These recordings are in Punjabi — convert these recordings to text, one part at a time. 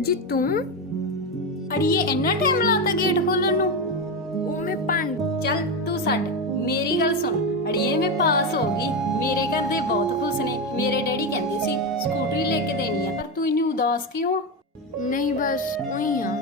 सच्ची तू? अड़िए इन्ना टाइम लाता गेट खोलन नू? वो मैं पांड चल तू छड्ड, मेरी गल सुन। अड़िए मैं पास हो गई, मेरे घर दे बहुत खुश ने। मेरे डैडी कहंदे सी स्कूटरी लेके देनी है, पर तू इन्नी उदास क्यों? नहीं बस वही हाँ।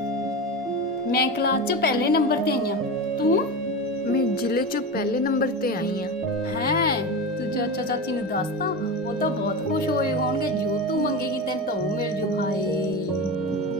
मैं क्लास च पहले नंबर ते आई हां, तू? मैं जिले चो पहले नंबर ते आई हाँ। हैं तू चाचा चाची ਨੂੰ ਦੱਸਦਾ, ਉਹ ਤਾਂ ਬਹੁਤ ਖੁਸ਼ ਹੋਏ ਹੋਣਗੇ। ਜੋ ਤੂੰ ਮੰਗੇਗੀ ਤੈਨੂੰ ਤਾਂ ਉਹ ਮਿਲ ਜੂ। ਹਾਏ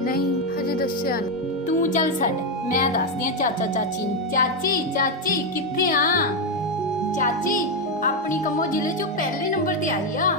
नहीं हजे दस्या नहीं। ਤੂੰ ਚੱਲ ਛੱਡ, ਮੈਂ ਦੱਸਦੀ ਆ ਚਾਚਾ ਚਾਚੀ ਨੂੰ। ਚਾਚੀ ਚਾਚੀ ਕਿੱਥੇ ਆ? ਚਾਚੀ ਆਪਣੀ ਕੰਮੋ ਜ਼ਿਲ੍ਹੇ ਚੋਂ ਪਹਿਲੇ ਨੰਬਰ ਤੇ ਆਈ ਆ।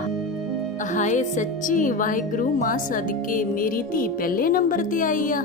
ਹਾਏ ਸੱਚੀ ਵਾਹਿਗੁਰੂ ਮਾਂ ਸਦਕੇ ਮੇਰੀ ਧੀ ਪਹਿਲੇ ਨੰਬਰ ਤੇ ਆਈ ਆ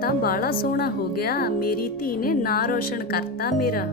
ਤਾਂ ਬਾਲਾ ਸੋਹਣਾ ਹੋ ਗਿਆ। ਮੇਰੀ ਧੀ ਨੇ ਨਾਂ ਰੋਸ਼ਨ ਕਰਤਾ ਮੇਰਾ।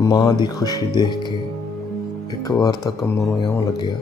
ਮਾਂ ਦੀ ਖੁਸ਼ੀ ਦੇਖ ਕੇ ਇੱਕ ਵਾਰ ਤਾਂ ਕੰਮੋਂ ਨੂੰ ਇਉਂ ਲੱਗਿਆ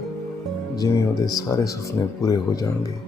ਜਿਵੇਂ ਉਹਦੇ ਸਾਰੇ ਸੁਪਨੇ ਪੂਰੇ ਹੋ ਜਾਣਗੇ।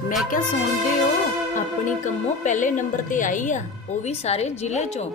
ਮੈਂ ਕਿਹਾ ਸੁਣਦੇ ਹੋ, ਆਪਣੀ ਕੰਮੋਂ ਪਹਿਲੇ ਨੰਬਰ ਤੇ ਆਈ ਆ, ਉਹ ਵੀ ਸਾਰੇ ਜ਼ਿਲ੍ਹੇ ਚੋਂ।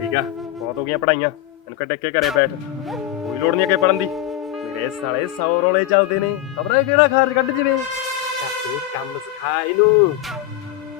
ਠੀਕ ਆ ਬਹੁਤ ਹੋ ਗਈਆਂ ਪੜਾਈਆਂ, ਤੈਨੂੰ ਕਿ ਟੱਕੇ ਘਰੇ ਬੈਠ, ਕੋਈ ਲੋੜ ਨਹੀਂ ਅੱਗੇ ਪੜਨ ਦੀ। ਮੇਰੇ ਸਾਲੇ 100 ਰੌਲੇ ਚੱਲਦੇ ਨੇ, ਖਬਰਾਂ ਕਿਹੜਾ ਖਾਰਜ ਕੱਢ ਜਵੇ। ਕਾਕੇ ਕੰਮ ਸਿਖਾ ਇਹਨੂੰ,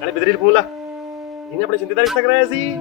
ਨਾਲੇ ਬਿਦਰੀ ਨੂੰ ਫੋਨ ਲਾ, ਇਹਨੇ ਆਪਣੇ ਸ਼ਿੰਦੇ ਦਾ ਰਿਸ਼ਤਾ ਕਰਾਇਆ ਸੀ।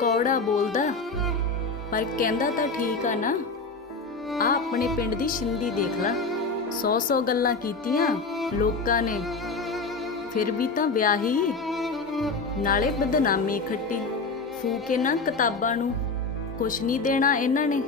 ਕੌੜਾ ਬੋਲਦਾ ਪਰ ਕਹਿੰਦਾ ਤਾਂ ਠੀਕ ਆ ਨਾ। ਆ ਆਪਣੇ ਪਿੰਡ ਦੀ ਸ਼ਿੰਦੀ ਦੇਖ ਲਾ, 100 ਗੱਲਾਂ ਕੀਤੀਆਂ ਲੋਕਾਂ ਨੇ, ਫਿਰ ਵੀ ਤਾਂ ਵਿਆਹੀ। ਨਾਲੇ ਬਦਨਾਮੀ ਖੱਟੀ, ਫੂਕੇ ਨਾ ਕਿਤਾਬਾਂ ਨੂੰ, ਕੁਛ ਨਹੀਂ ਦੇਣਾ ਇਹਨਾਂ ਨੇ।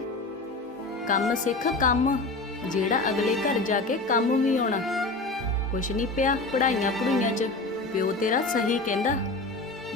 ਕੰਮ ਸਿੱਖ ਕੰਮ, ਜਿਹੜਾ ਅਗਲੇ ਘਰ ਜਾ ਕੇ ਕੰਮ ਵੀ ਆਉਣਾ। ਕੁਛ ਨਹੀਂ ਪਿਆ ਪੜਾਈਆਂ ਪੜੂਈਆਂ 'ਚ। ਪਿਓ ਤੇਰਾ ਸਹੀ ਕਹਿੰਦਾ,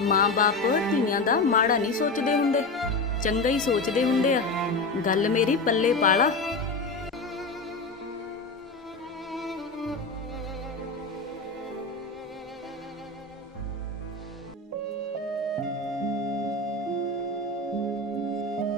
ਮਾਂ ਬਾਪ ਧੀਆਂ ਦਾ ਮਾੜਾ ਨਹੀਂ ਸੋਚਦੇ ਹੁੰਦੇ, ਚੰਗਾ ਹੀ ਸੋਚਦੇ ਹੁੰਦੇ ਆ। ਗੱਲ ਮੇਰੀ ਪੱਲੇ ਪਾਲਾ।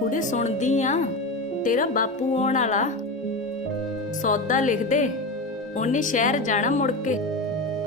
ਕੁੜੇ ਸੁਣਦੀ ਆ, ਤੇਰਾ ਬਾਪੂ ਆਉਣ ਵਾਲਾ। ਸੌਦਾ ਲਿਖ ਦੇ, ਉਹਨੇ ਸ਼ਹਿਰ ਜਾਣਾ ਮੁੜ ਕੇ।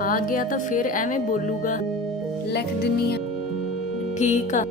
ਆ ਗਿਆ ਤਾਂ ਫਿਰ ਐਵੇਂ ਬੋਲੂਗਾ। लिख दिनी है। ਠੀਕ ਆ।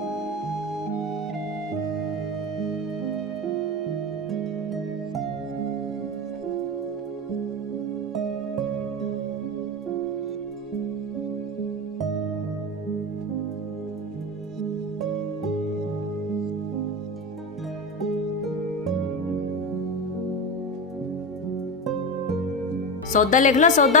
ਸੌਦਾ ਲਿਖ ਲਾ ਸੌਦਾ,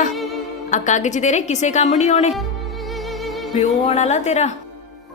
ਆ ਕਾਗਜ਼ ਤੇਰੇ ਕਿਸੇ ਕੰਮ ਨਹੀਂ ਆਉਣੇ। ਪਿਓ ਆਉਣ ਵਾਲਾ ਤੇਰਾ,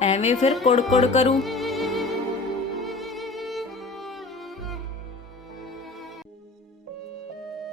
ਐਵੇਂ ਫਿਰ ਕੁੜ ਕਰੂ।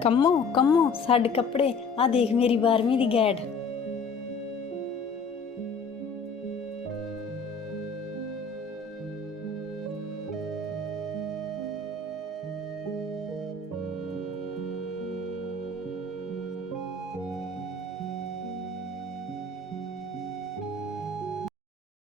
ਕੰਮੋ ਕੰਮੋ ਛੱਡ ਕੱਪੜੇ, ਆ ਦੇਖ ਮੇਰੀ 12ਵੀਂ ਦੀ ਗੈਡ।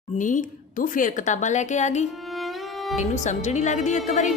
ਨੀ ਤੂੰ ਫੇਰ ਕਿਤਾਬਾਂ ਲੈ ਕੇ ਆ ਗਈ? ਇਹਨੂੰ ਸਮਝ ਨਹੀਂ ਲੱਗਦੀ ਇੱਕ ਵਾਰੀ?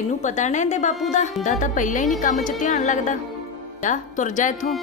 ਇਹਨੂੰ ਪਤਾ ਨਾ ਇਹਦੇ ਬਾਪੂ ਦਾ ਹੁੰਦਾ ਤਾਂ ਪਹਿਲਾਂ ਹੀ ਨਹੀਂ ਕੰਮ 'ਚ ਧਿਆਨ ਲੱਗਦਾ। ਜਾ ਤੁਰ ਜਾ ਇੱਥੋਂ।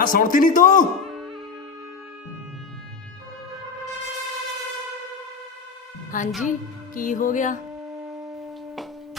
ਆ ਸੁਣਤੀ ਨਹੀਂ ਤੂੰ? ਹਾਂਜੀ ਕੀ ਹੋ ਗਿਆ?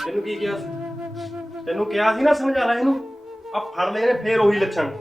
ਤੈਨੂੰ ਕੀ ਕਿਹਾ ਸੀ? ਤੈਨੂੰ ਕਿਹਾ ਸੀ ਨਾ ਸਮਝਾ ਲੈ ਇਹਨੂੰ। ਆ ਫੜ ਲੈ ਇਹਨੇ ਫੇਰ ਉਹੀ ਲੱਛਣ।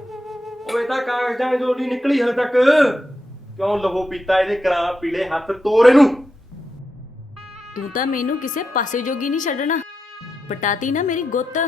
ਉਹ ਇਹ ਤਾਂ ਕਾਗਜ਼ਾਂ ਚੋਂ ਨਹੀਂ ਨਿਕਲੀ ਹਲੇ ਤੱਕ। ਕਿਉਂ ਲਹੂ ਪੀਤਾ ਇਹਦੇ, ਕਰਾਂ ਪੀਲੇ ਹੱਥ, ਤੋੜ ਇਹਨੂੰ। ਤੂੰ ਤਾਂ ਮੈਨੂੰ ਕਿਸੇ ਪਾਸੇ ਜੋਗੀ ਨਹੀਂ ਛੱਡਣਾ। ਪਟਾਤੀ ਨਾ ਮੇਰੀ ਗੁੱਤ।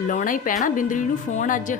ਲਾਉਣਾ ਹੀ ਪੈਣਾ ਬਿੰਦਰੀ ਨੂੰ ਫੋਨ ਅੱਜ।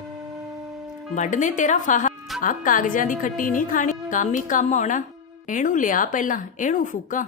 ਵੱਢਨੇ ਤੇਰਾ ਫਾਹਾ। ਆ ਕਾਗਜ਼ਾਂ ਦੀ ਖੱਟੀ ਨਹੀਂ ਖਾਣੀ, ਕੰਮ ਹੀ ਕੰਮ ਆਉਣਾ। ਇਹਨੂੰ ਲਿਆ ਪਹਿਲਾਂ, ਇਹਨੂੰ ਫੂਕਾਂ।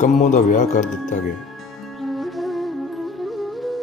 ਕੰਮੋਂ ਦਾ ਵਿਆਹ ਕਰ ਦਿੱਤਾ ਗਿਆ।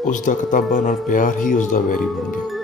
ਉਸ ਦਾ ਕਿਤਾਬਾਂ ਨਾਲ ਪਿਆਰ ਹੀ ਉਸ ਦਾ ਵੈਰੀ ਬਣ ਗਿਆ।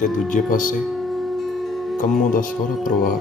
ਤੇ ਦੂਜੇ ਪਾਸੇ ਕੰਮੋਂ ਦਾ ਸਹੁਰਾ ਪਰਿਵਾਰ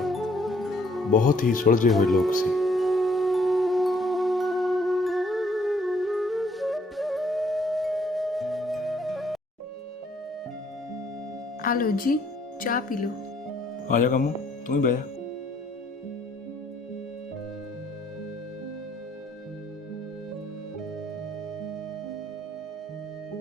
ਬਹੁਤ ਹੀ ਸੁਲਝੇ ਹੋਏ ਲੋਕ ਸੀ। ਆ ਲਓ ਜੀ, ਚਾਹ ਪੀ ਲਓ। ਆ ਜਾ ਕੰਮੋਂ, ਤੂੰ ਹੀ ਬਹਿ ਜਾ।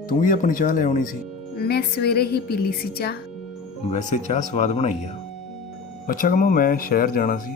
ਤੂੰ ਹੀ ਆਪਣੀ ਚਾਹ ਲੈ ਆਉਣੀ ਸੀ। ਮੈਂ ਸਵੇਰੇ ਹੀ ਪੀ ਲਈ ਸੀ ਚਾਹ। ਵੈਸੇ ਚਾਹ ਸਵਾਦ ਬਣਾਈ ਆ। ਅੱਛਾ ਕੰਮੋਂ, ਮੈਂ ਸ਼ਹਿਰ ਜਾਣਾ ਸੀ,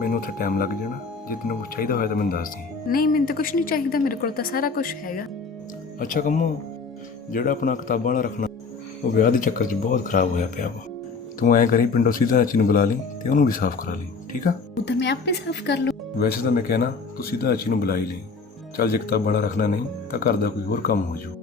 ਮੈਨੂੰ ਉੱਥੇ ਟਾਈਮ ਲੱਗ ਜਾਣਾ। ਜੇ ਤੈਨੂੰ ਕੁਛ ਚਾਹੀਦਾ ਹੋਇਆ ਤਾਂ ਮੈਨੂੰ ਦੱਸ ਦੀ। ਨਹੀਂ, ਮੈਨੂੰ ਤਾਂ ਕੁਝ ਨਹੀਂ ਚਾਹੀਦਾ, ਮੇਰੇ ਕੋਲ ਤਾਂ ਸਾਰਾ ਕੁਝ ਹੈਗਾ। ਅੱਛਾ ਕੰਮੋਂ, ਜਿਹੜਾ ਆਪਣਾ ਕਿਤਾਬਾਂ ਵਾਲਾ ਰੱਖਣਾ ਉਹ ਵਿਆਹ ਦੇ ਚੱਕਰ 'ਚ ਬਹੁਤ ਖਰਾਬ ਹੋਇਆ ਪਿਆ ਵਾ। ਤੂੰ ਐਂ ਕਰੀ, ਪਿੰਡੋਂ ਸਿੱਧਾ ਚਾਚੀ ਨੂੰ ਬੁਲਾ ਲਈ ਤੇ ਉਹਨੂੰ ਵੀ ਸਾਫ਼ ਕਰਾ ਲਈ, ਠੀਕ ਆ? ਉਹ ਤਾਂ ਮੈਂ ਆਪੇ ਸਾਫ਼ ਕਰ ਲਊ। ਵੈਸੇ ਤਾਂ ਮੈਂ ਕਹਿਣਾ ਤੂੰ ਸਿੱਧਾ ਚਾਚੀ ਨੂੰ ਬੁਲਾ ਹੀ ਲਈ। ਚੱਲ ਜੇ ਕਿਤਾਬਾਂ ਵਾਲਾ ਰੱਖਣਾ ਨਹੀਂ ਤਾਂ ਘਰ ਦਾ ਕੋਈ ਹੋਰ ਕੰਮ ਹੋ ਜਾਊ।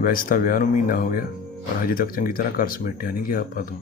ਵੈਸੇ ਤਾਂ ਵਿਆਹ ਨੂੰ ਮਹੀਨਾ ਹੋ ਗਿਆ, ਪਰ ਹਜੇ ਤੱਕ ਚੰਗੀ ਤਰ੍ਹਾਂ ਘਰ ਸਮੇਟਿਆ ਨਹੀਂ ਗਿਆ ਆਪਾਂ ਤੋਂ।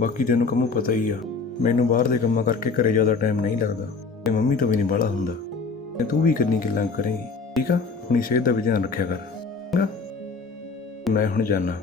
ਬਾਕੀ ਤੈਨੂੰ ਕੰਮੋਂ ਪਤਾ ਹੀ ਆ, ਮੈਨੂੰ ਬਾਹਰ ਦੇ ਕੰਮਾਂ ਕਰਕੇ ਘਰੇ ਜ਼ਿਆਦਾ ਟਾਈਮ ਨਹੀਂ ਲੱਗਦਾ ਤੇ ਮੰਮੀ ਤੋਂ ਵੀ ਨਹੀਂ ਬਾਹਲਾ ਹੁੰਦਾ। ਤੇ ਤੂੰ ਵੀ ਕਿੰਨੀ ਗੱਲਾਂ ਕਰੇਂਗੀ, ਠੀਕ ਆ? ਆਪਣੀ ਸਿਹਤ ਦਾ ਵੀ ਧਿਆਨ ਰੱਖਿਆ ਕਰ, ਚੰਗਾ? ਮੈਂ ਹੁਣ ਜਾਣਾ।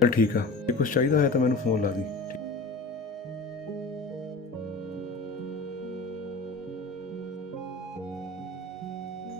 ਚਲ ਠੀਕ ਆ, ਜੇ ਕੁਛ ਚਾਹੀਦਾ ਹੋਇਆ ਤਾਂ ਮੈਨੂੰ ਫੋਨ ਲਾ ਦੀ।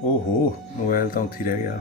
ਓਹੋ, ਮੋਬਾਈਲ ਤਾਂ ਉੱਥੇ ਹੀ ਰਹਿ ਗਿਆ।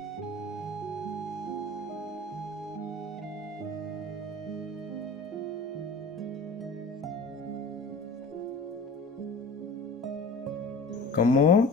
ਕੰਮੋਂ,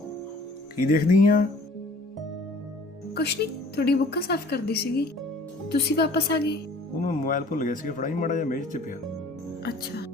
ਕੀ ਦੇਖਦੀ ਆ? ਕੁਛ ਨਹੀਂ, ਥੋੜੀ ਬੁੱਕਾਂ ਸਾਫ਼ ਕਰਦੀ ਸੀਗੀ। ਤੁਸੀਂ ਵਾਪਸ ਆ ਗਏ? ਉਹ ਮੈਂ ਮੋਬਾਈਲ ਭੁੱਲ ਗਿਆ ਸੀ, ਫੜਾਈ ਮਾੜਾ ਜਿਹਾ ਮੇਜ਼ 'ਤੇ ਪਿਆ। ਅੱਛਾ।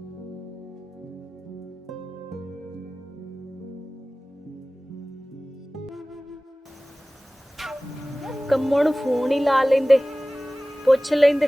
ਕੰਮੋਂ ਨੂੰ ਫੋਨ ਹੀ ਲਾ ਲੈਂਦੇ, ਪੁੱਛ ਲੈਂਦੇ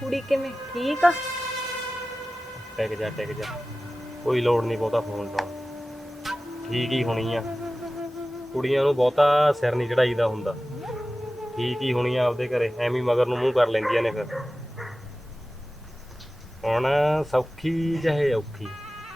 ਕੁੜੀ ਕਿਵੇਂ, ਠੀਕ ਆ? ਟਿਕ ਜਾ ਟਿਕ ਜਾ, ਕੋਈ ਲੋੜ ਨਹੀਂ ਬਹੁਤਾ ਫੋਨ ਲਾਉਣ। ਠੀਕ ਹੀ ਹੋਣੀ ਆ, ਕੁੜੀਆਂ ਨੂੰ ਬਹੁਤਾ ਸਿਰ ਨਹੀਂ ਚੜਾਈਦਾ ਹੁੰਦਾ। ਠੀਕ ਹੀ ਹੋਣੀ ਆ ਆਪਦੇ ਘਰੇ, ਐਵੇਂ ਮਗਰ ਨੂੰ ਮੂੰਹ ਕਰ ਲੈਂਦੀਆਂ ਨੇ। ਫਿਰ ਹੁਣ ਸੌਖੀ ਚਾਹੇ ਔਖੀ,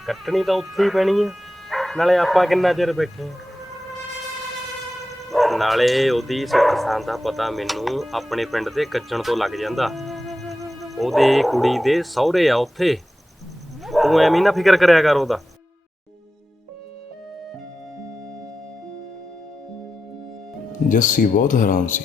ਕੱਟਣੀ ਤਾਂ ਉੱਥੇ ਹੀ ਪੈਣੀ ਆ। ਨਾਲੇ ਆਪਾਂ ਕਿੰਨਾ ਚਿਰ ਬੈਠੇ ਆ, ਨਾਲੇ ਉਹਦੀ ਸੁੱਖ ਸਾਂਦ ਦਾ ਪਤਾ ਮੈਨੂੰ ਆਪਣੇ ਪਿੰਡ ਦੇ ਕੱਚਣ ਤੋਂ ਲੱਗ ਜਾਂਦਾ। ਉਹਦੇ ਕੁੜੀ ਦੇ ਸਹੁਰੇ ਆ ਉੱਥੇ, ਤੂੰ ਐਵੇਂ ਨਾ ਫਿਕਰ ਕਰਿਆ ਕਰ ਉਹਦਾ। ਜੱਸੀ ਬਹੁਤ ਹੈਰਾਨ ਸੀ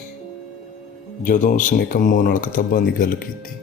ਜਦੋਂ ਉਸਨੇ ਕੰਮੋਂ ਨਾਲ ਕਿਤਾਬਾਂ ਦੀ ਗੱਲ ਕੀਤੀ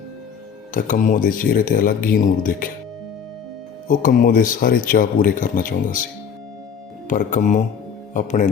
ਤਾਂ ਕੰਮੋਂ ਦੇ ਚਿਹਰੇ ਤੇ ਅਲੱਗ ਹੀ ਨੂਰ ਦੇਖਿਆ। ਉਹ ਕੰਮੋਂ ਦੇ ਸਾਰੇ ਚਾਅ ਪੂਰੇ ਕਰਨਾ ਚਾਹੁੰਦਾ ਸੀ, ਪਰ ਕੰਮੋਂ ਆਪਣੇ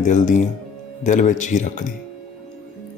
ਦਿਲ ਵਿੱਚ ਹੀ ਰੱਖਦੀ।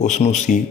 ਉਸ ਨੂੰ ਸੀ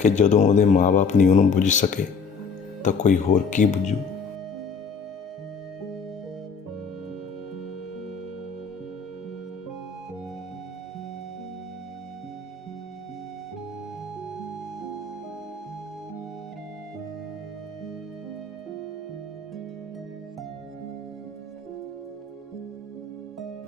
ਕਿ ਜਦੋਂ ਉਹਦੇ ਮਾਂ-ਬਾਪ ਨਹੀਂ ਉਹਨੂੰ ਬੁੱਝ ਸਕੇ ਤਾਂ ਕੋਈ ਹੋਰ ਕੀ ਬੁੱਝੂ।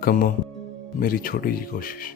ਕੰਮੋਂ, ਮੇਰੀ ਛੋਟੀ ਜਿਹੀ ਕੋਸ਼ਿਸ਼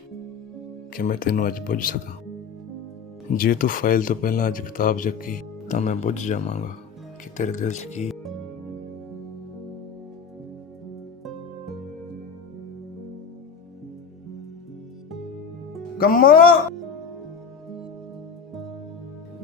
ਕਿ ਮੈਂ ਤੈਨੂੰ ਅੱਜ ਬੁੱਝ ਸਕਾਂ। ਜੇ ਤੂੰ ਫਾਈਲ ਤੋਂ ਪਹਿਲਾਂ ਅੱਜ ਕਿਤਾਬ ਚੱਕੀ ਤਾਂ ਮੈਂ ਬੁੱਝ ਜਾਵਾਂਗਾ ਕਿ ਤੇਰੇ ਦਿਲ 'ਚ ਕੀ। ਕੰਮੋਂ,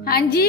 ਹਾਂਜੀ।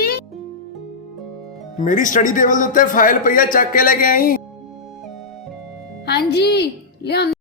ਮੇਰੀ ਸਟੱਡੀ ਟੇਬਲ ਦੇ ਉੱਤੇ ਫਾਈਲ ਪਈ ਆ, ਚੱਕ ਕੇ ਲੈ ਕੇ ਆਈ। ਹਾਂਜੀ, ਲਿਆ।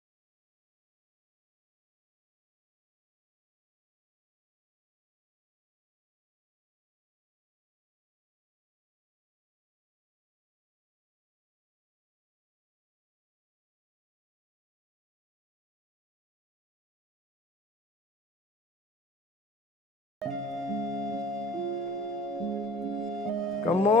ਕੰਮੋ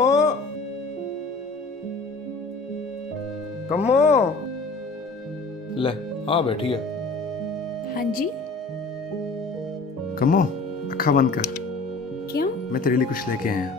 ਕੰਮੋ ਲੈ ਆ ਬੈਠੀ ਆ। हाँ जी। ਕੰਮੋ ਅੱਖਾਂ ਬੰਦ ਕਰ। क्यों? ਮੈਂ ਤੇਰੇ ਲਈ ਕੁਝ ਲੈ ਕੇ ਆਇਆ।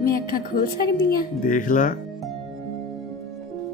मैं अखा खोल सकती हाँ? ਦੇਖ ਲੈ।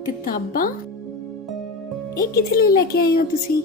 किताबां? ये किथे ले लेके आए हो तुसी?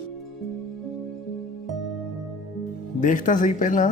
ਦੇਖ ਤਾਂ ਸਹੀ ਪਹਿਲਾਂ।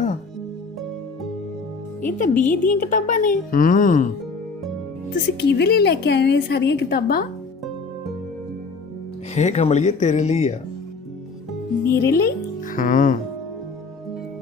ये तो बीए ਦੀਆਂ ਕਿਤਾਬਾਂ ਨੇ। ਤੁਸੀਂ ਕਿਹਦੇ ਲਈ ਲੈ ਕੇ ਆਏ ਹੋ ਇਹ ਸਾਰੀਆਂ ਕਿਤਾਬਾਂ? ਇਹ ਕਮਲੀਏ ਤੇਰੇ ਲਈ ਆ। ਮੇਰੇ ਲਈ? ਹਾਂ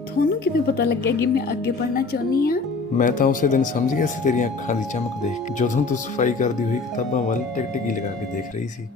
ਤੁਹਾਨੂੰ ਕਿਵੇਂ ਪਤਾ ਲੱਗਿਆ ਕਿ ਮੈਂ ਅੱਗੇ ਪੜ੍ਹਨਾ ਚਾਹੁੰਦੀ ਹਾਂ? ਮੈਂ ਤਾਂ ਉਸੇ ਦਿਨ ਸਮਝ ਗਿਆ ਸੀ ਤੇਰੀਆਂ ਅੱਖਾਂ ਦੀ ਚਮਕ ਦੇਖ ਕੇ, ਜਦੋਂ ਤੂੰ ਸਫਾਈ ਕਰਦੀ ਹੋਈ ਕਿਤਾਬਾਂ ਵੱਲ ਟਿਕਟਿਕੀ ਲਗਾ ਕੇ ਦੇਖ ਰਹੀ ਸੀ।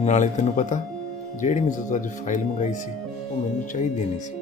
ਨਾਲੇ ਤੈਨੂੰ ਪਤਾ, ਜਿਹੜੀ ਮੈਂ ਤੋਂ ਅੱਜ ਫਾਈਲ ਮੰਗਾਈ ਸੀ ਉਹ ਮੈਨੂੰ ਚਾਹੀਦੀ ਨਹੀਂ ਸੀ।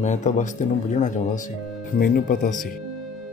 ਮੈਂ ਤਾਂ ਬਸ ਤੈਨੂੰ ਬੁਝਾਉਣਾ ਚਾਹੁੰਦਾ ਸੀ। ਮੈਨੂੰ ਪਤਾ ਸੀ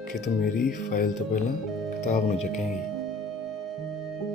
ਕਿ ਤੂੰ ਮੇਰੀ ਫਾਈਲ ਤੋਂ ਪਹਿਲਾਂ ਕਿਤਾਬ ਨੂੰ ਚੱਕੇਂਗੀ।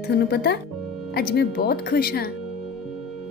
ਤੁਹਾਨੂੰ ਪਤਾ, ਅੱਜ ਮੈਂ ਬਹੁਤ ਖੁਸ਼ ਹਾਂ।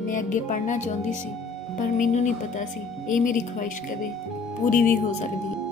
ਮੈਂ ਅੱਗੇ ਪੜ੍ਹਨਾ ਚਾਹੁੰਦੀ ਸੀ, ਪਰ ਮੈਨੂੰ ਨਹੀਂ ਪਤਾ ਸੀ ਇਹ ਮੇਰੀ ਖੁਆਇਸ਼ ਕਦੇ ਪੂਰੀ ਵੀ ਹੋ ਸਕਦੀ ਹੈ।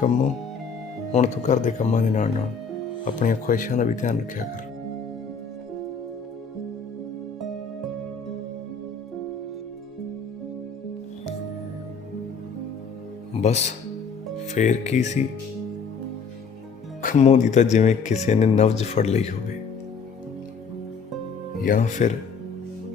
ਕੰਮੋਂ, ਹੁਣ ਤੂੰ ਘਰ ਦੇ ਕੰਮਾਂ ਦੇ ਨਾਲ ਨਾਲ ਆਪਣੀਆਂ ਖੁਆਇਸ਼ਾਂ ਦਾ ਵੀ ਧਿਆਨ ਰੱਖਿਆ ਕਰ। ਬਸ ਫੇਰ ਕੀ ਸੀ, ਕੰਮੋਂ ਦੀ ਤਾਂ ਜਿਵੇਂ ਕਿਸੇ ਨੇ ਨਬਜ਼ ਫੜ ਲਈ ਹੋਵੇ, ਜਾਂ ਫਿਰ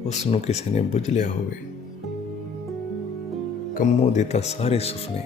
ਉਸ ਨੂੰ ਕਿਸੇ ਨੇ ਬੁੱਝ ਲਿਆ ਹੋਵੇ। ਕੰਮੋਂ ਦੇ ਤਾਂ ਸਾਰੇ ਸੁਪਨੇ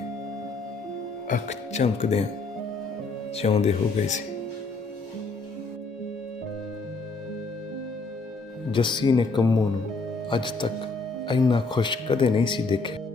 ਅੱਖ ਝਮਕਦਿਆਂ ਜਿਉਂਦੇ ਹੋ ਗਏ ਸੀ। ਜੱਸੀ ਨੇ ਕੰਮੋਂ ਨੂੰ ਅੱਜ ਤੱਕ ਇੰਨਾ ਖੁਸ਼ ਕਦੇ ਨਹੀਂ ਸੀ ਦੇਖਿਆ।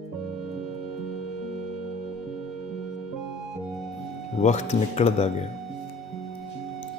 ਵਕਤ ਨਿਕਲਦਾ ਗਿਆ,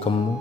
ਕੰਮੋਂ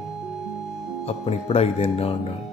ਆਪਣੀ ਪੜ੍ਹਾਈ ਦੇ ਨਾਲ ਨਾਲ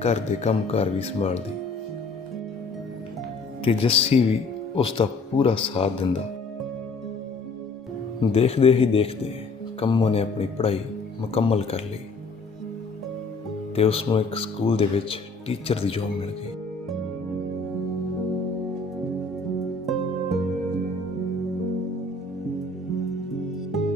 ਘਰ ਦੇ ਕੰਮਕਾਰ ਵੀ ਸੰਭਾਲਦੀ ਤੇ ਜੱਸੀ ਵੀ ਉਸ ਦਾ ਪੂਰਾ ਸਾਥ ਦਿੰਦਾ। ਦੇਖਦੇ ਹੀ ਦੇਖਦੇ ਕੰਮੋਂ ਨੇ ਆਪਣੀ ਪੜ੍ਹਾਈ ਮੁਕੰਮਲ ਕਰ ਲਈ ਤੇ ਉਸ ਨੂੰ ਇੱਕ ਸਕੂਲ ਦੇ ਵਿੱਚ ਟੀਚਰ ਦੀ ਜੌਬ ਮਿਲ ਗਈ।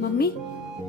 ਮੰਮੀ,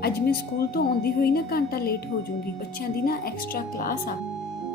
ਅੱਜ ਮੈਂ ਸਕੂਲ ਤੋਂ ਆਉਂਦੀ ਹੋਈ ਨਾ ਘੰਟਾ ਲੇਟ ਹੋ ਜਾਊਂਗੀ। ਬੱਚਿਆਂ ਦੀ ਨਾ ਐਕਸਟਰਾ ਕਲਾਸ ਆ।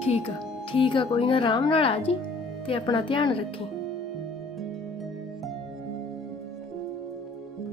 ਠੀਕ ਆ, ਕੋਈ ਨਾ, ਆਰਾਮ ਨਾਲ ਆ ਜੀ ਤੇ ਆਪਣਾ ਧਿਆਨ ਰੱਖੀ।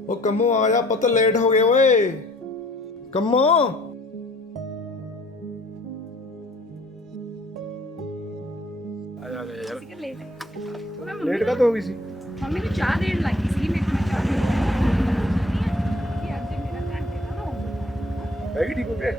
ਉਹ ਕੰਮੋਂ ਆ ਜਾ ਪੁੱਤ, ਲੇਟ ਹੋ ਗਏ ਓਏ। ਕੰਮੋਂ ਆ ਜਾ ਯਾਰ, ਲੇਟ ਕਦੋਂ ਹੋ ਗਈ ਸੀ? ਮੰਮੀ ਨੂੰ ਚਾਹ ਦੇਣ ਲੱਗੀ ਸੀ। ਮੈਂ ਕਿਹਾ ਚਾਹ ਦੇ ਕਿ ਅੱਜ ਮੇਰਾ ਘੰਟੇ ਦਾ ਨਾ ਹੋ ਗਿਆ। ਹੈਗੀ ਠੀਕ ਹੋ ਗਿਆ?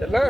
ਚੱਲਾਂ।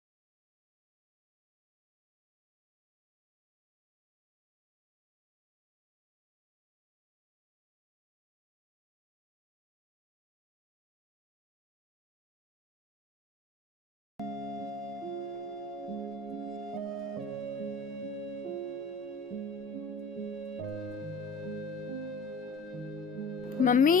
ਮੰਮੀ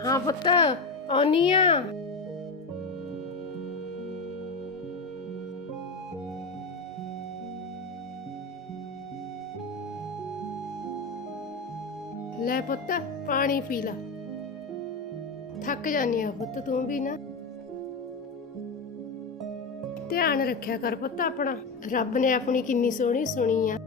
ਹਾਂ ਪੁੱਤ ਆਉਣੀ ਆ। ਲੈ ਪੁੱਤ ਪਾਣੀ ਪੀ ਲਾ, ਥੱਕ ਜਾਨੀ ਆ ਪੁੱਤ ਤੂੰ ਵੀ ਨਾ। ਧਿਆਨ ਰੱਖਿਆ ਕਰ ਪੁੱਤ ਆਪਣਾ, ਰੱਬ ਨੇ ਆਪਣੀ ਕਿੰਨੀ ਸੋਹਣੀ ਸੁਣੀ ਆ।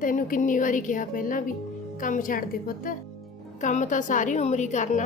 ਤੈਨੂੰ ਕਿੰਨੀ ਵਾਰੀ ਕਿਹਾ ਪਹਿਲਾਂ ਵੀ ਕੰਮ ਛੱਡ ਦੇ ਪੁੱਤ, ਕੰਮ ਤਾਂ ਸਾਰੀ ਉਮਰ ਹੀ ਕਰਨਾ।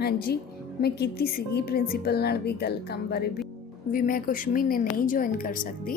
ਹਾਂਜੀ ਮੈਂ ਕੀਤੀ ਸੀਗੀ ਪ੍ਰਿੰਸੀਪਲ ਨਾਲ ਵੀ ਗੱਲ ਕੰਮ ਬਾਰੇ ਵੀ ਮੈਂ ਕੁਛ ਮਹੀਨੇ ਨਹੀਂ ਜੁਆਇਨ ਕਰ ਸਕਦੀ,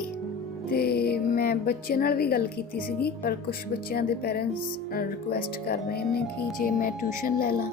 ਤੇ ਮੈਂ ਬੱਚੇ ਨਾਲ ਵੀ ਗੱਲ ਕੀਤੀ ਸੀਗੀ, ਪਰ ਕੁਝ ਬੱਚਿਆਂ ਦੇ ਪੈਰੈਂਟਸ ਰਿਕੁਐਸਟ ਕਰ ਰਹੇ ਨੇ ਕਿ ਜੇ ਮੈਂ ਟਿਊਸ਼ਨ ਲੈ ਲਾਂ,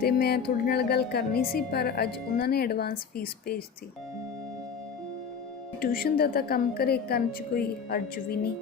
ਤੇ ਮੈਂ ਤੁਹਾਡੇ ਨਾਲ ਗੱਲ ਕਰਨੀ ਸੀ ਪਰ ਅੱਜ ਉਹਨਾਂ ਨੇ ਐਡਵਾਂਸ ਫੀਸ ਭੇਜਤੀ। ਟਿਊਸ਼ਨ ਦਾ ਤਾਂ ਕੰਮ ਘਰੇ ਕਰਨ 'ਚ ਕੋਈ ਹਰਜ ਵੀ ਨਹੀਂ,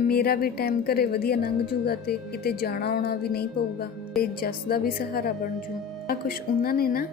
ਮੇਰਾ ਵੀ ਟਾਈਮ ਘਰੇ ਵਧੀਆ ਲੰਘ ਜੂਗਾ ਤੇ ਕਿਤੇ ਜਾਣਾ ਆਉਣਾ ਵੀ ਨਹੀਂ ਪਊਗਾ, ਤੇ ਜਸ ਦਾ ਵੀ ਸਹਾਰਾ ਬਣ ਜੂ। ਆ ਕੁਛ ਉਹਨਾਂ ਨੇ ਨਾ,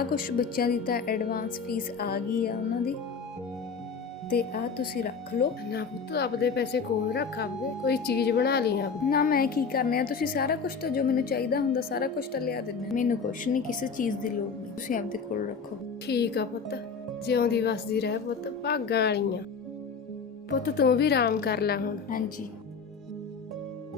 ਆ ਕੁਛ ਬੱਚਿਆਂ ਦੀ ਤਾਂ ਐਡਵਾਂਸ ਫੀਸ ਆ ਗਈ ਆ ਉਹਨਾਂ ਦੀ, ਤੇ ਆ ਤੁਸੀਂ ਰੱਖ ਲਓ। ਨਾ ਪੁੱਤ ਆਪਦੇ ਪੈਸੇ ਕੋਲ ਰੱਖ, ਆਪਦੇ ਕੋਈ ਚੀਜ਼ ਬਣਾ ਲਈ ਆਪ। ਨਾ ਮੈਂ ਕੀ ਕਰਨੇ ਆ, ਤੁਸੀਂ ਸਾਰਾ ਕੁਝ ਤਾਂ ਜੋ ਮੈਨੂੰ ਚਾਹੀਦਾ ਹੁੰਦਾ ਸਾਰਾ ਕੁਝ ਤਾਂ ਲਿਆ ਦਿੰਦੇ, ਮੈਨੂੰ ਕੁਛ ਨਹੀਂ, ਕਿਸੇ ਚੀਜ਼ ਦੀ ਲੋੜ ਨਹੀਂ, ਤੁਸੀਂ ਆਪਦੇ ਕੋਲ ਰੱਖੋ। ਠੀਕ ਆ ਪੁੱਤ, ਜਿਉਂਦੀ ਵਸਦੀ ਰਹਿ ਪੁੱਤ, ਭਾਗਾਂ ਵਾਲੀਆਂ। ਪੁੱਤ ਤੂੰ ਵੀ ਆਰਾਮ ਕਰ ਲੈ ਹੁਣ। ਹਾਂਜੀ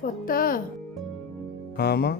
ਪੁੱਤ ਹਾਂ ਮਾਂ।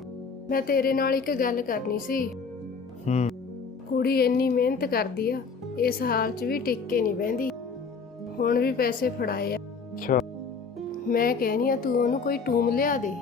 ਮੈਂ ਤੇਰੇ ਨਾਲ ਇੱਕ ਗੱਲ ਕਰਨੀ ਸੀ। ਹੂੰ। ਕੁੜੀ ਇੰਨੀ ਮਿਹਨਤ ਕਰਦੀ ਆ, ਇਸ ਹਾਲ 'ਚ ਵੀ ਟਿਕ ਕੇ ਨਹੀਂ ਬਹਿੰਦੀ, ਹੁਣ ਵੀ ਪੈਸੇ ਫੜਾਏ ਆ। ਅੱਛਾ। ਮੈਂ ਕਹਿਨੀ ਆ ਤੂੰ ਉਹਨੂੰ ਕੋਈ ਟੂਮ ਲਿਆ ਦੇ,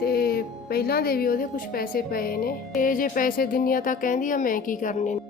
ਤੇ ਪਹਿਲਾਂ ਦੇ ਵੀ ਉਹਦੇ ਕੁਝ ਪੈਸੇ ਪਏ ਨੇ, ਤੇ ਜੇ ਪੈਸੇ ਦਿੰਨੀਆਂ ਤਾਂ ਕਹਿੰਦੀ ਆ ਮੈਂ ਕੀ ਕਰਨੇ ਨੇ।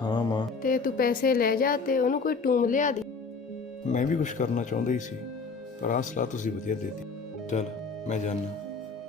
ਹਾਂ ਮਾਂ, ਤੇ ਤੂੰ ਪੈਸੇ ਲੈ ਜਾ ਤੇ ਉਹਨੂੰ ਕੋਈ ਟੂਮ ਲਿਆ ਦੇ। ਮੈਂ ਵੀ ਕੁਝ ਕਰਨਾ ਚਾਹੁੰਦਾ ਹੀ ਸੀ, ਪਰ ਆਹ ਸਲਾਹ ਤੁਸੀਂ ਵਧੀਆ ਦੇ ਦਿੱਤੀ। ਚਲ ਮੈਂ ਜਾਣਾ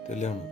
ਤੇ ਲਿਆਉਣਾ।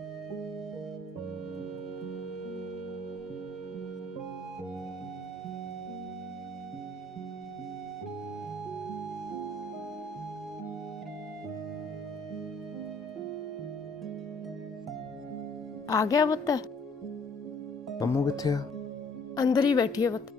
ਆ ਗਿਆ ਪੁੱਤ? ਕੰਮੋ ਕਿੱਥੇ ਆ? ਅੰਦਰ ਹੀ ਬੈਠੀ ਆ ਪੁੱਤ।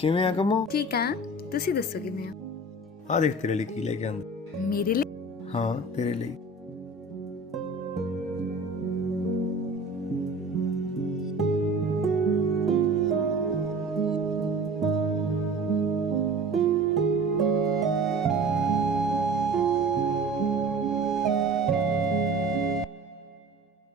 ਕਿਵੇਂ ਆ ਕੰਮੋ? ਠੀਕ ਆ, ਤੁਸੀਂ ਦੱਸੋ ਕਿਵੇਂ ਆ? ਆ ਦੇਖ ਤੇਰੇ ਲਈ ਕੀ ਲੈ ਕੇ ਆਂਦਾ। ਮੇਰੇ ਲਈ? ਹਾਂ ਤੇਰੇ ਲਈ।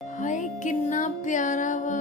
ਹਾਏ ਕਿੰਨਾ ਪਿਆਰਾ ਵਾ,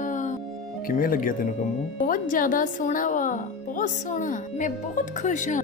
ਕਿਵੇਂ ਲੱਗਿਆ ਤੈਨੂੰ ਕੰਮੋ? ਬਹੁਤ ਜ਼ਿਆਦਾ ਸੋਹਣਾ ਵਾ, ਬਹੁਤ ਸੋਹਣਾ। ਮੈਂ ਬਹੁਤ ਖੁਸ਼ ਹਾਂ,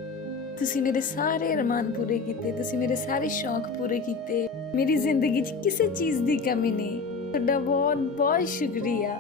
ਤੁਸੀਂ ਮੇਰੇ ਸਾਰੇ ਅਰਮਾਨ ਪੂਰੇ ਕੀਤੇ, ਤੁਸੀਂ ਮੇਰੇ ਸਾਰੇ ਸ਼ੌਕ ਪੂਰੇ ਕੀਤੇ, ਮੇਰੀ ਜ਼ਿੰਦਗੀ 'ਚ ਕਿਸੇ ਚੀਜ਼ ਦੀ ਕਮੀ ਨਹੀਂ। ਤੁਹਾਡਾ ਬਹੁਤ ਬਹੁਤ ਸ਼ੁਕਰੀਆ।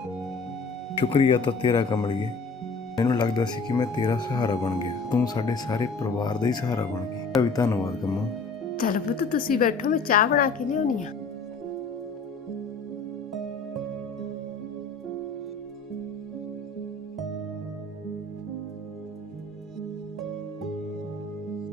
ਸ਼ੁਕਰੀਆ ਤਾਂ ਤੇਰਾ ਕਮਲੀਏ, ਮੈਨੂੰ ਲੱਗਦਾ ਸੀ ਕਿ ਮੈਂ ਤੇਰਾ ਸਹਾਰਾ ਬਣ ਗਿਆ, ਤੂੰ ਸਾਡੇ ਸਾਰੇ ਪਰਿਵਾਰ ਦਾ ਹੀ ਸਹਾਰਾ ਬਣ ਗਈ। ਤੇਰਾ ਵੀ ਧੰਨਵਾਦ ਕੰਮੋ। ਚੱਲ ਪੁੱਤ ਤੁਸੀਂ ਬੈਠੋ, ਮੈਂ ਚਾਹ ਬਣਾ ਕੇ ਲਿਆਉਣੀ ਆ।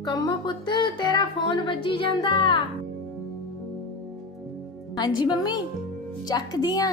ਕੰਮੋ ਪੁੱਤ ਤੇਰਾ ਫੋਨ ਵੱਜੀ ਜਾਂਦਾ। ਹਾਂਜੀ ਮੰਮੀ, ਚੱਕਦੀ ਆ।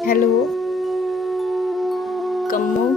ਹੈਲੋ ਕੰਮੋ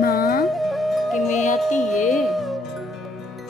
ਮਾਂ, ਕਿਵੇਂ ਆ ਧੀਏ?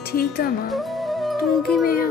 ਠੀਕ ਆ ਮਾਂ, ਤੂੰ ਕਿਵੇਂ ਆ?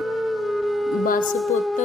ਬਸ ਪੁੱਤ,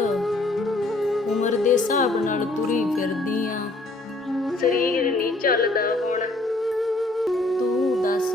ਉਮਰ ਦੇ ਹਿਸਾਬ ਨਾਲ ਤੁਰੀ ਫਿਰਦੀ ਆ, ਸਰੀਰ ਨਹੀਂ ਚੱਲਦਾ ਹੁਣ। ਤੂੰ ਦੱਸ,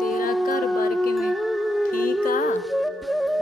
ਤੇਰਾ ਘਰ-ਬਾਰ ਕਿਵੇਂ? ਠੀਕ ਆ?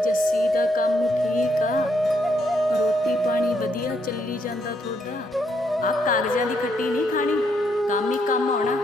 ਜੱਸੀ ਦਾ ਕੰਮ ਠੀਕ ਆ? ਰੋਟੀ ਪਾਣੀ ਵਧੀਆ ਚੱਲੀ ਜਾਂਦਾ ਤੁਹਾਡਾ? ਆ ਕਾਗਜ਼ਾਂ ਦੀ ਖੱਟੀ ਨਹੀਂ ਖਾਣੀ, ਕੰਮ ਹੀ ਕੰਮ ਆਉਣਾ।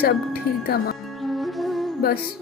ਸਭ ਠੀਕ ਆ ਮਾਂ, ਬਸ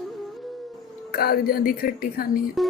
ਕਾਗਜ਼ਾਂ ਦੀ ਖੱਟੀ ਖਾਣੀ ਹੈ।